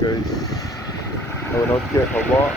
guys. I will now take a walk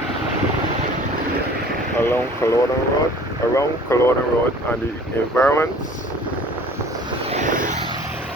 along Culloden Road, around Culloden Road and the environments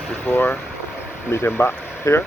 before meeting back here.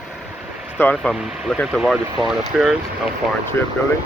Starting from looking toward the Foreign Affairs and Foreign Trade Building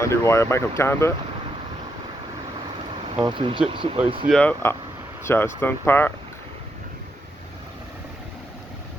and the Royal Bank of Canada. And a few jips I see at Charleston Park.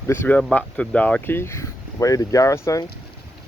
This way back to Dalkeith, via the Garrison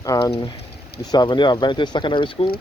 and the Seventh-day Adventist Secondary School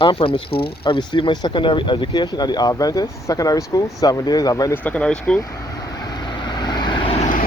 and Primary School. I received my secondary education at the Adventist Secondary School, Seventh-day Adventist Secondary School.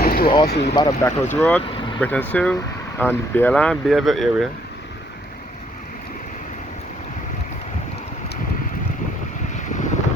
This will also be back at Barbados Road, Britain's Hill, and the Bayland, Bayville area.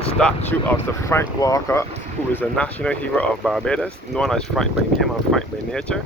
Statue of Sir Frank Walker, who is a national hero of Barbados, known as Frank by name and Frank by nature.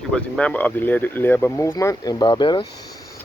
He was a member of the labor movement in Barbados.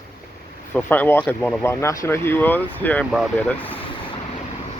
So Frank Walker is one of our national heroes here in Barbados.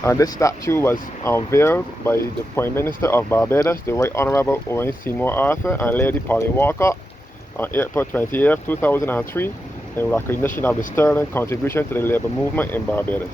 And this statue was unveiled by the Prime Minister of Barbados, the Right Honourable Owen Seymour Arthur and Lady Pauline Walker on April 28, 2003 in recognition of the sterling contribution to the labor movement in Barbados.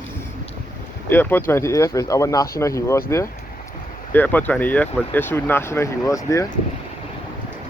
April 28th is our National Heroes Day. April 28th was issued National Heroes Day.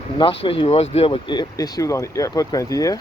National Heroes Day was issued on April 28th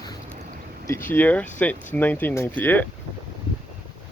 each year since 1998.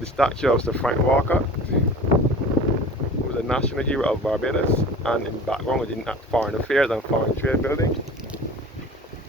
The statue of Sir Frank Walker, who was a national hero of Barbados, and in the background was the Foreign Affairs and Foreign Trade Building.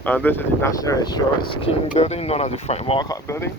And this is the National Insurance Scheme Building, known as the Frank Walker Building.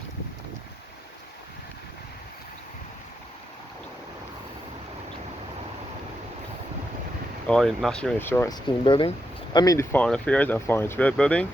Or the National Insurance Scheme Building. I mean the Foreign Affairs and Foreign Trade Building.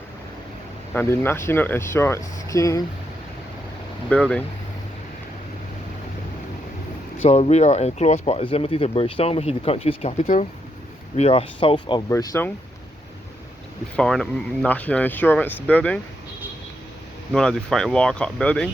And the National Insurance Scheme Building. So we are in close proximity to Bridgetown, which is the country's capital. We are south of Bridgetown. The Foreign National Insurance Building, known as the Frank Walker Building.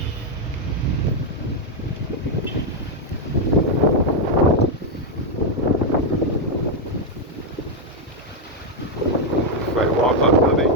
Frank Walker Building.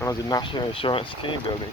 Known as the National Insurance Scheme Building.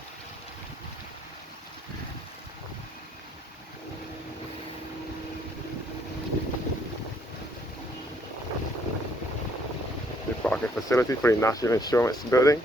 The parking facility for the National Insurance Building.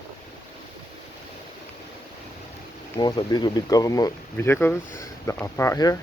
Most of these will be government vehicles that are parked here,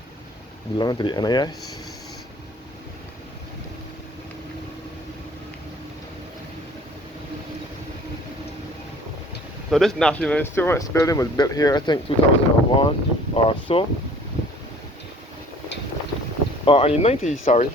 belong to the NIS. So this National Insurance Building was built here, I think 2001 or so. Or in the 90s, sorry.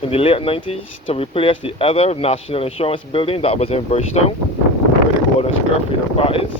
In the late 90s, to replace the other National Insurance Building that was in Bridgetown, where the Golden Square Freedom Park is,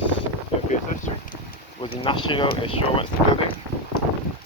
in Fairfax Street, was the National Insurance Building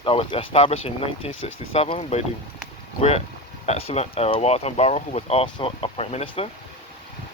that was established in 1967 by the great, excellent Walton Barrow, who was also a Prime Minister.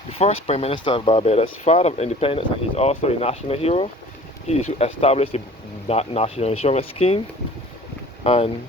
The first Prime Minister of Barbados, father of independence, and he's also a national hero. He established the National Insurance Scheme, and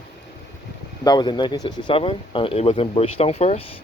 that was in 1967, and it was in Bridgetown first,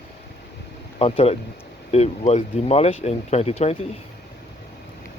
until it was demolished in 2020.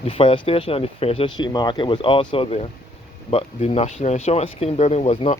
The fire station and the Fairfax Street Market was also there, but the National Insurance Scheme Building was not.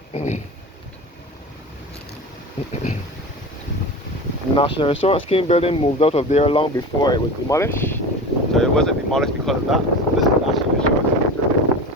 The National Insurance Scheme Building moved out of there long before it was demolished. So it wasn't demolished because of that. This is the National Insurance Scheme Building.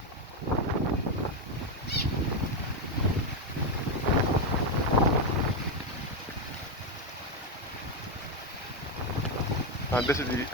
And this is the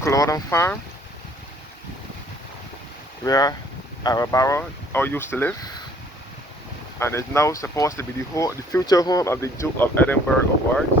Culloden Farm, where our Barrow used to live. And it's now supposed to be the future home of the Duke of Edinburgh Awards.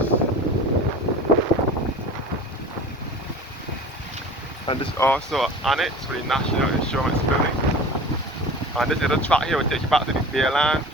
And this is also an annex for the National Insurance Building. And this little track here will take you back to the Bayland,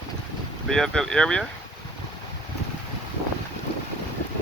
Bayville area.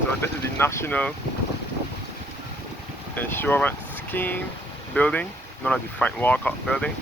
So this is the National Insurance Scheme Building, known as the Frank Walker Building,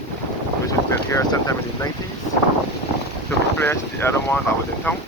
which was built here sometime in the 90s. to replace the other one that was in town.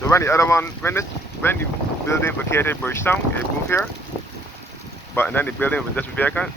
So when the other one, when the building vacated Bridgetown, it moved here. But then the building was just vacant.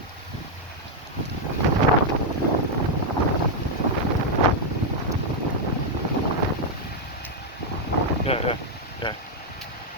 Yeah.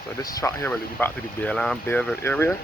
So this shot here will lead you back to the Bayville area.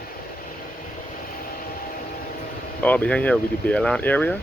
All behind here will be the Bayland area.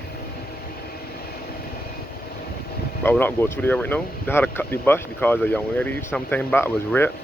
But I will not go through there right now. They had to cut the bush because a young lady sometime back was raped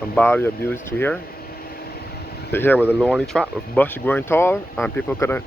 and badly abused through here. The here was a lonely track with bush growing tall and people couldn't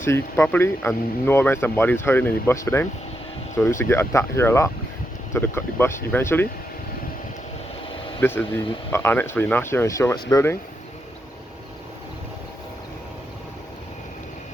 see properly and know when somebody is hiding in the bush for them. So they used to get attacked here a lot. So they cut the bush eventually. This is the annex for the National Insurance Building.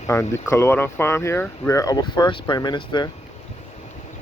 And the Culloden farm here, where our first Prime Minister,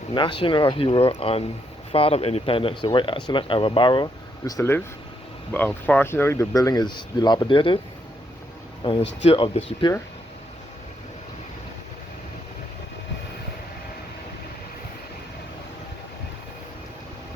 national hero and father of independence, the Right Excellent Barbados, used to live. But unfortunately the building is dilapidated and in state of disrepair.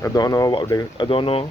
I don't know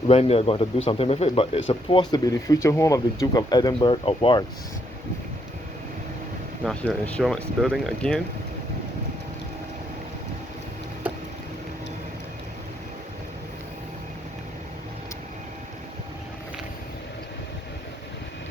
when they're going to do something with it, but it's supposed to be the future home of the Duke of Edinburgh Awards. National Insurance Building again.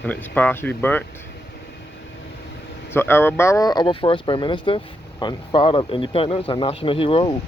And it's partially burnt. So Barbados, our first Prime Minister and father of independence and national hero,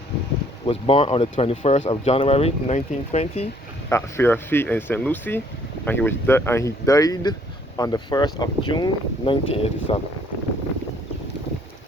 was born on the 21st of January 1920 at Fairfield in St. Lucie, and he died on the 1st of June 1987.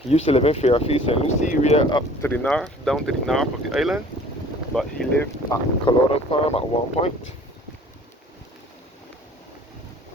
He used to live in Fairfield, St. Lucie, way up to the north, down to the north of the island, but he lived at Culloden Farm at one point.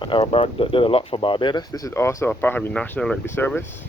And did a lot for Barbados. This is also a part of the National Rugby Service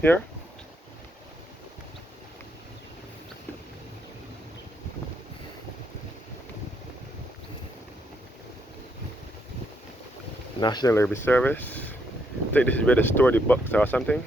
here. National Rugby Service. I think this is where they store the books or something.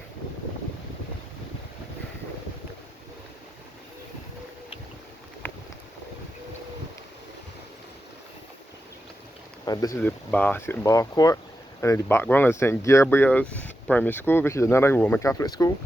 And this is the basketball court. And in the background is St. Gabriel's Primary School, which is another Roman Catholic school.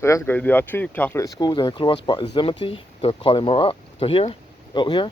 So that's good. There are 3 Catholic schools in close proximity to Culloden Road, out here.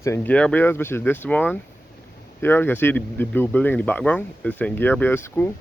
St. Gabriel's, which is this one. Here you can see the blue building in the background. It's St. Gabriel's School.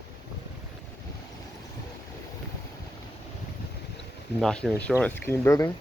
National Insurance Scheme Building.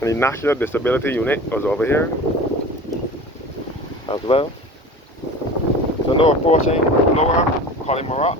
And the National Disability Unit was over here as well. So now approaching lower Culloden Road.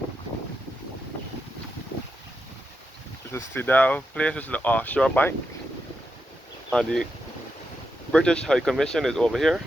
This is Sidal Place, which is the offshore bank. And the British High Commission is over here.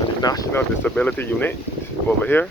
And the National Disability Unit over here.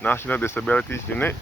National Disabilities Unit.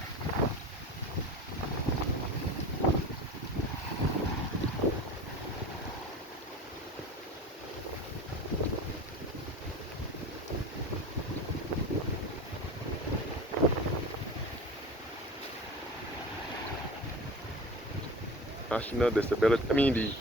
National Disability,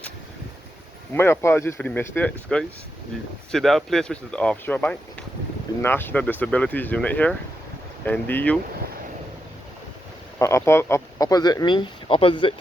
my apologies for the mistakes, guys. The Sidal Place, which is the offshore bank. The National Disabilities Unit here. NDU. Opposite me is the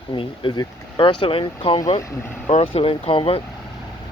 Ursuline Convent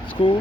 School,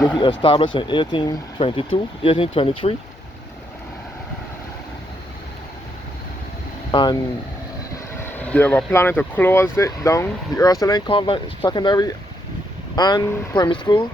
which was established in 1823, and they were planning to close it down, the Ursuline Convent Secondary and Primary School.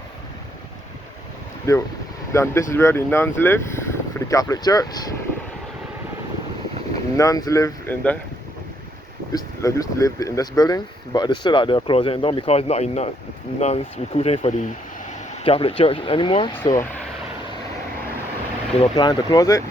Then this is where the nuns live for the Catholic Church. Nuns live in there. used to live in this building, but they said that they're closing it down because not enough nuns recruiting for the Catholic Church anymore, so they were planning to close it.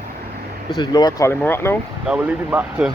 This is Lower Culloden Road now. That will lead you back to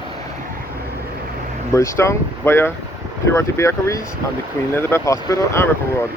Bridgetown via Purity Bakeries and the Queen Elizabeth Hospital and River Road.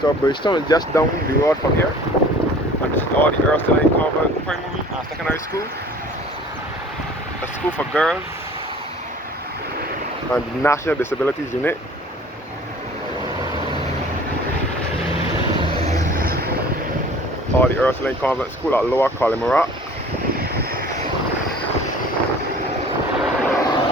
So Bridgetown is just down the road from here. And this is all the Ursuline Convent Primary and Secondary School. A school for girls and the National Disabilities Unit. All the Ursuline Convent School at Lower Culloden Road.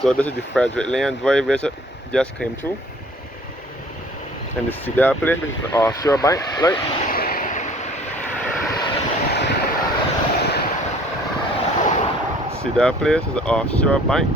So this is the Frederick Lane Drive which just came through. And the Cedar Place, which is the offshore bank, right? Cedar Place is the offshore bank.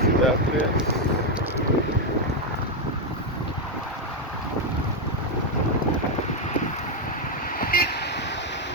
Cedar Place.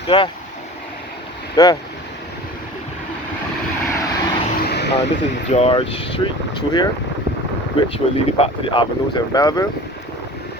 Yeah. This is George Street through here, which will lead you back to the avenues in Belleville.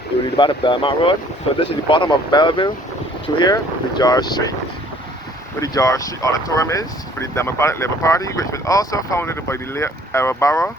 It will lead you back to Belmont Road. So this is the bottom of Belleville through here, the George Street, where the George Street Auditorium is for the Democratic Labour Party, which was also founded by the late Aaron Barrow,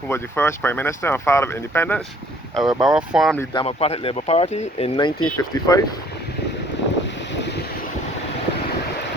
who was the first Prime Minister and father of independence. Aaron Barrow formed the Democratic Labour Party in 1955.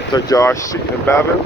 So George Street in Belleville.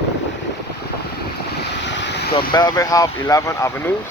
So Belleville have 11 avenues.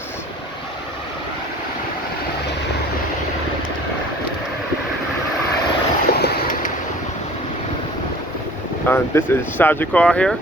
And this is Sagicor here.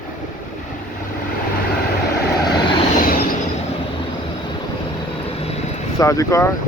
Sagicor.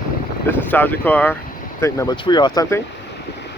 This is Sagicor, I think number 3 or something.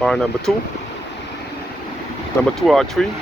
Or number 2. Number 2 or 3.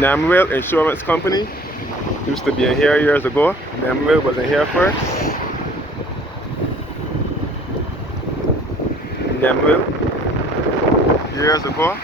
Namwell Insurance Company used to be in here years ago. Namwell was in here first. Namwell years ago.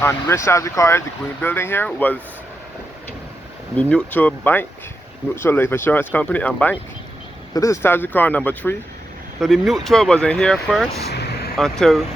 And where Sagicor is, the green building here, was the Mutual Bank, Mutual Life Insurance Company and Bank. So this is Sagicor number 3. So the Mutual was in here first until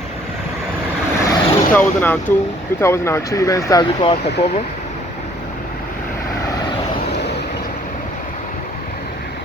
2002, 2003 when Sagicor took over.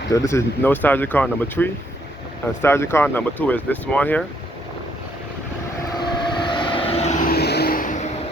So this is no Sagicor number 3, and Sagicor number 2 is this one here.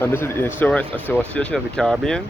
And this is the Insurance Association of the Caribbean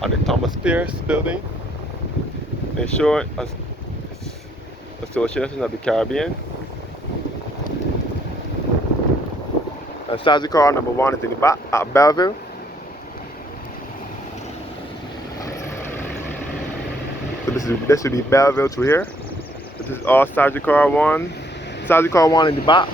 at the Thomas Pierce building. Insurance Association of the Caribbean. And Sagicor number 1 is in the back at Belleville. So this will be Belleville to here. This is all Sagicor 1. Sagicor 1 in the back.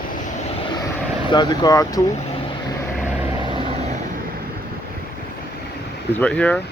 Sagicor 2 is right here.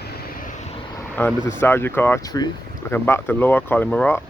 And this is Sagicor 3, looking back to Lower Culloden Road.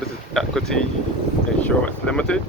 This is Equity Insurance Limited.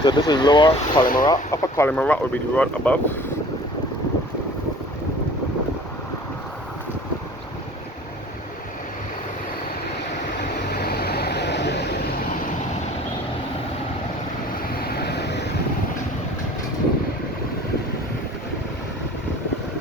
So this is Lower Culloden Road. Upper Culloden Road will be the road above.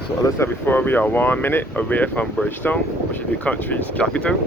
So as I said before, we are 1 minute away from Bridgetown, which is the country's capital.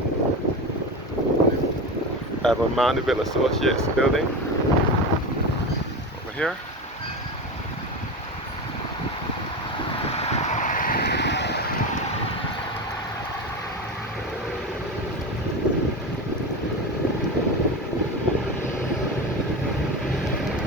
I have a Mandeville Associates building over here.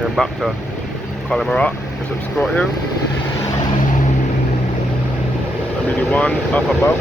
heading back to Culloden Road, Bishop's Court Hill. That'll be the one up above.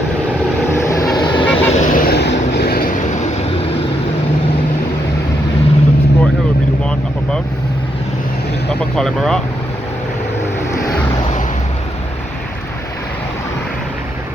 Bishop's Court Hill will be the one up above. This is Upper Culloden Road.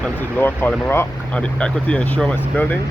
And this is Lower Culloden Road and the Equity Insurance Building.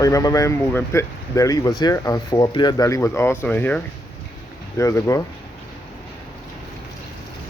I remember when moving pit, Delhi was here, and 4-player Delhi was also in here years ago.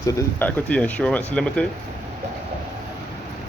So this is Equity Insurance Limited.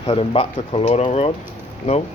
Heading back to Culloden Road. No.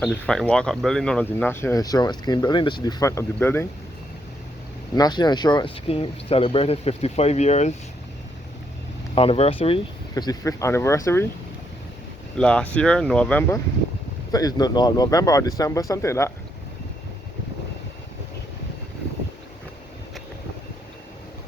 And the front walk-up building known as the National Insurance Scheme Building. This is the front of the building. National Insurance Scheme celebrated 55 years anniversary, 55th anniversary last year, November. I think it's November or December, something like that.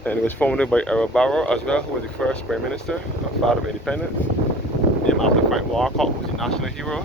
And it was founded by Barbados as well, who was the first Prime Minister and father of independence. Named after Frank Walcott, who was the national hero.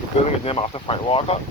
The building is named after Frank Walcott.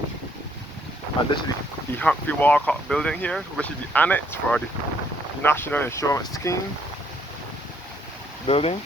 And this is the Humphrey Walcott building here, which is the annex for the National Insurance Scheme building.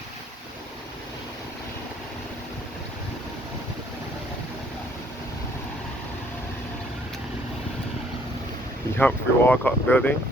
The Humphrey Walcott building.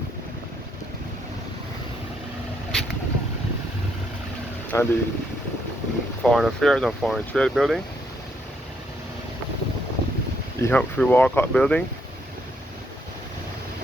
And the Foreign Affairs and Foreign Trade building. The Humphrey Walcott building,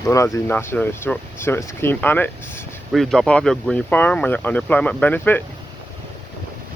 known as the National Insurance Scheme Annex, where you drop off your green farm and your unemployment benefit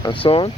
and so on.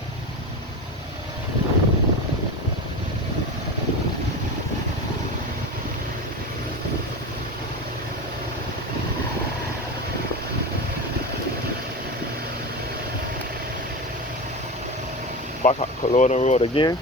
Back at Culloden Road again,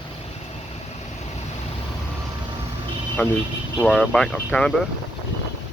and the Royal Bank of Canada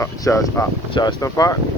at Charleston Park. And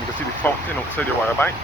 you can see the fountain outside the Royal Bank.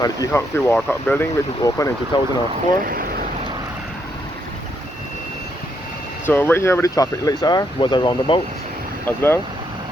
And the Humphrey Walcott building, which was opened in 2004. So right here where the traffic lights are was a roundabout as well,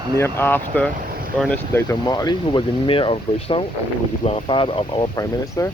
named after Ernest Dayton Motley, who was the mayor of Bridgetown, and he was the grandfather of our Prime Minister,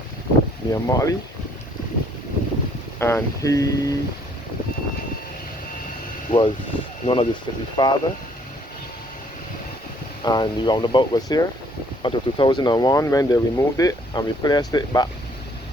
Mayor Motley. And he was known as the city's father. And the roundabout was here until 2001 when they removed it and replaced it back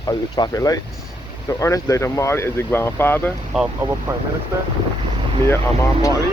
as the traffic lights. So Ernest Dayton Motley is the grandfather of our Prime Minister, Mayor Motley.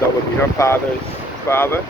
That would be her father's father.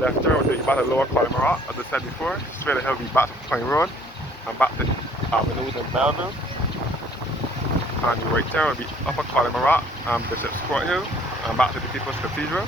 Left turn will take you back to Lower Culloden Road, as I said before. Straight ahead will be back to Point Road and back to avenues in Belleville. And the right turn will be Upper Culloden Road and Bishop's Court Hill and back to the People's Cathedral.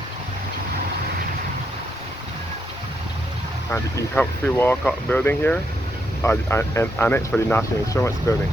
And the Humphrey Walcott building here, an annex for the National Insurance Building.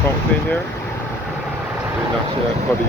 Fountain here, the national for the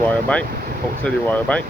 Royal Bank, outside the Royal Bank.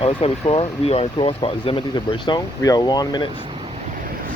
As I said before, we are in close proximity to Bridgetown. We are 1 minute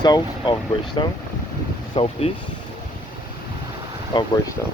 south of Bridgetown, southeast of Bridgetown.